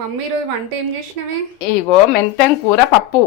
Mummy ఈరోజు వంట ఏం చేసినవే? ఇగో మెంతం కూర పప్పు,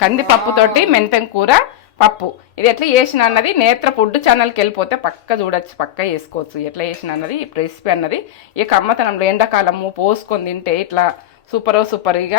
కందిపప్పుతోటి మెంతం కూర పప్పు. ఇది ఎట్లా చేసిన అన్నది నేత్ర ఫుడ్ ఛానల్కి వెళ్ళిపోతే పక్క చూడొచ్చు, పక్క చేసుకోవచ్చు ఎట్లా చేసిన అన్నది. ఇప్పుడు రెసిపీ అన్నది ఇక అమ్మతనంలో ఎండాకాలము పోసుకొని తింటే ఇట్లా సూపర్ ఇక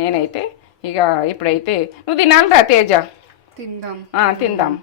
నేనైతే ఇక ఇప్పుడైతే నువ్వు తినాలిరా తేజ. తిందాం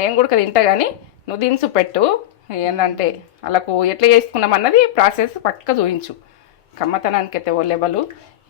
నేను కూడా తింటా కానీ నువ్వు దినుసు పెట్టు. ఏంటంటే వాళ్ళకు ఎట్లా చేసుకున్నాం అన్నది ప్రాసెస్ పక్క చూపించు. కమ్మతనానికి అయితే ఓ లెవెలు.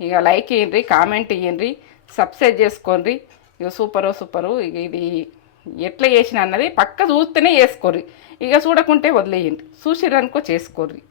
ఇక లైక్ ఇయ్యండి, కామెంట్ ఇయ్యండి, సబ్స్క్రైబ్ చేసుకోండి. ఇక సూపరు ఇక ఇది ఎట్లా చేసిన అన్నది పక్క చూస్తేనే చేసుకోర్రి, ఇక చూడకుంటే వదిలేయండి. చూసిరనుకో చేసుకోర్రి.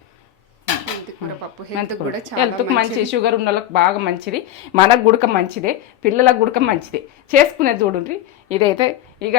హెల్త్కు మంచిది, షుగర్ ఉన్న వాళ్ళకి బాగా మంచిది, మనకు గుడక మంచిదే, పిల్లలకు గుడక మంచిదే. చేసుకునేది చూడండి. ఇదైతే ఇక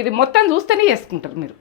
ఇది మొత్తం చూస్తేనే చేసుకుంటారు మీరు.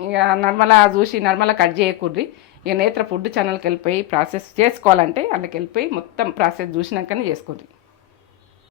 ఇక నర్మలా కట్ చేయకూడదు. ఇక నేత్ర ఫుడ్ ఛానల్కి వెళ్ళిపోయి ప్రాసెస్ చేసుకోవాలంటే అందులోకి వెళ్ళిపోయి మొత్తం ప్రాసెస్ చూసినాకనే చేసుకోండి.